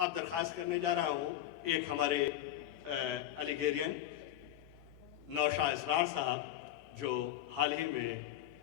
اب درخواست کرنے جا رہا ہوں ایک ہمارے الیگیرین نوشا اسرار صاحب جو حال ہی میں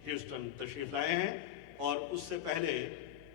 ہیوسٹن تشریف لائے ہیں اور اس سے پہلے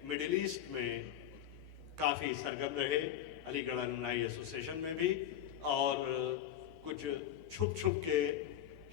مڈل ایسٹ میں کافی سرگرم رہے، علی گڑھ الومنائی ایسوسیشن میں بھی، اور کچھ چھپ چھپ کے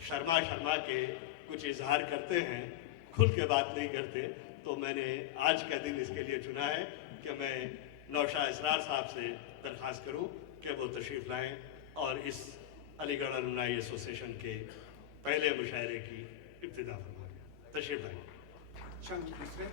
شرما کے کچھ اظہار کرتے ہیں، کھل کے بات نہیں کرتے. تو میں نے آج کا دن اس کے لیے چنا ہے کہ میں نوشا اسرار صاحب سے درخواست کروں کہ وہ تشریف لائیں اور اس علی گڑھ الومنائی ایسوسیشن کے پہلے مشاعرے کی ابتدا فرمائیں. تشریف لائیں. چند مصرے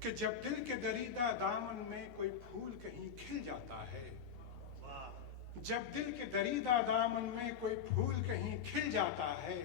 کہ جب دل کے دریدہ دامن میں کوئی پھول کہیں کھل جاتا ہے، جب دل کے دریدہ دامن میں کوئی پھول کہیں کھل جاتا ہے،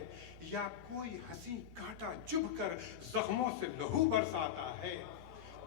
یا کوئی ہنسی کانٹا چبھ کر زخموں سے لہو برساتا ہے،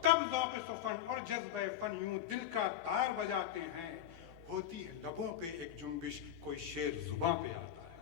تب ذوق سفن اور جذبہ فن یوں دل کا تار بجاتے ہیں. ہوتی ہے لبوں پہ ایک جنبش، کوئی شعر زباں پہ آتا ہے.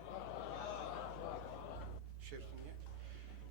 شعر سنیے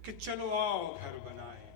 کہ چلو آؤ گھر بنائیں،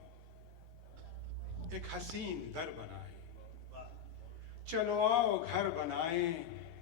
ایک حسین در بنائیں. چلو آؤ گھر بنائیں،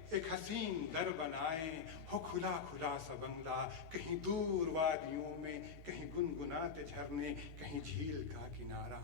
ایک حسین در بنائیں. ہو کھلا کھلا سا بنگلہ کہیں دور وادیوں میں، کہیں گنگناتے جھرنے، کہیں جھیل کا کنارہ.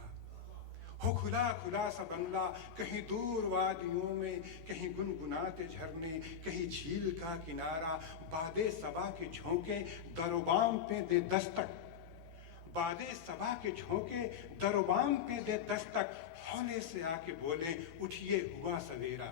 ہو کھلا کھلا سا بنگلہ کہیں دور وادیوں میں، کہیں گنگناتے جھرنے، کہیں جھیل کا کنارہ. باد صبا کے جھونکے در و بام پہ دے دستک، باد صبا کے جھونکے در و بام پہ دے دستک. ہولے سے آ کے بولیں اٹھیے ہوا سویرا.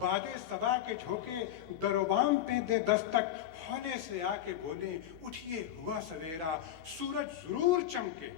باد صبا کے جھونکے در و بام پہ دے دستک، ہولے سے آ کے بولیں اٹھیے ہوا سویرا. سورج ضرور چمکے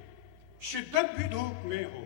شدت بھی دھوپ میں ہو،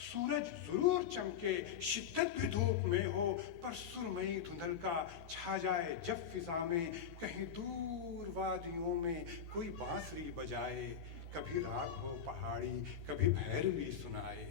سورج ضرور چمکے شدت بھی دھوپ میں ہو، پر سرمئی دھندل کا چھا جائے جب فضا میں. کہیں دور وادیوں میں کوئی بانسری بجائے، کبھی راگ ہو پہاڑی کبھی بھیروی سنائے.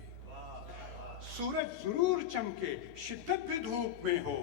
سورج ضرور چمکے شدت بھی دھوپ میں ہو،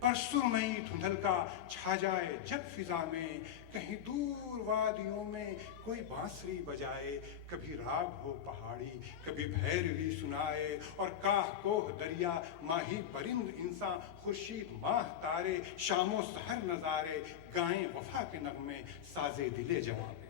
پر سرمئی دھندل کا چھا جائے جب فضا میں. کہیں دور وادیوں میں کوئی بانسری بجائے، کبھی راگ ہو پہاڑی کبھی بھیروی سنائے. اور کاہ کوہ دریا ماہی پرند انسان، خورشید ماہ تارے شام و سحر نظارے، گائیں وفا کے نغمے سازے دل جواں پہ.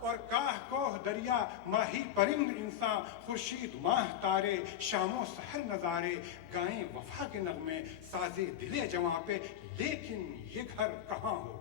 اور کاہ کوہ دریا ماہی پرند انسان، خورشید ماہ تارے شام و سحر نظارے، گائیں وفا کے نغمے سازے دل جواں پہ. لیکن یہ گھر کہاں ہو،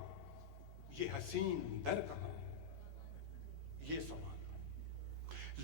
یہ حسین در کہاں ہو، یہ سوال.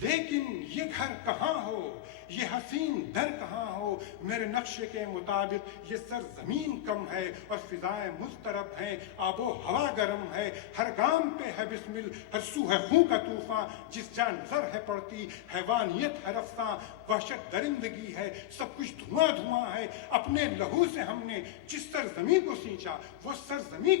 لیکن یہ گھر کہاں ہو، یہ حسین در کہاں ہو. میرے نقشے کے مطابق یہ سرزمین کم ہے اور فضائیں مضطرب ہیں، آب و ہوا گرم ہے. ہر گام پہ ہے بسمل، ہر سو ہے خون کا طوفان. جس جان نظر ہے پڑتی حیوانیت ہے رفتاں، وحشت درندگی ہے سب کچھ دھواں دھواں ہے. اپنے لہو سے ہم نے جس سرزمین کو سینچا، وہ سرزمین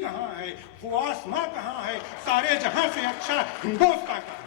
کہاں ہے، وہ آسماں کہاں ہے. سارے جہاں سے اچھا ہندوستان کہاں ہے.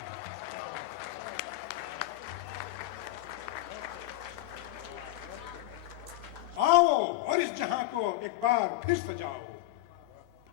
آؤ اور اس جہاں کو ایک بار پھر سجاؤ،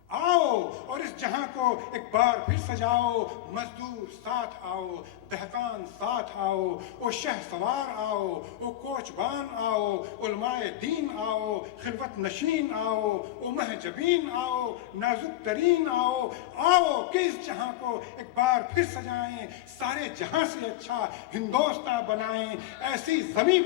آؤ اور اس جہاں کو ایک بار پھر سجاؤ. مزدور ساتھ آؤ، دہقان ساتھ آؤ، او شہ سوار آؤ، او کوچبان آؤ، علماء دین آؤ، خلوت نشین آؤ، او محجبین آؤ، نازک ترین آؤ. آؤ کہ اس جہاں کو ایک بار پھر سجائیں، سارے جہاں سے اچھا ہندوستان بنائیں. ایسی زمیں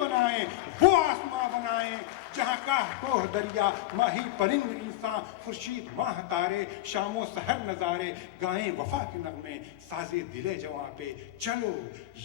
بنائیں، وہ آسماں بنائیں جہاں کاہ کوہ دریا ماہی پرند انسان، خورشید ماہ تارے شام و سحر نظارے، گائیں وفا کے نغمے سازے دل جواں پہ. چلو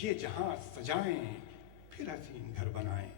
یہ جہاں سجائیں، پھر حسین گھر بنائیں.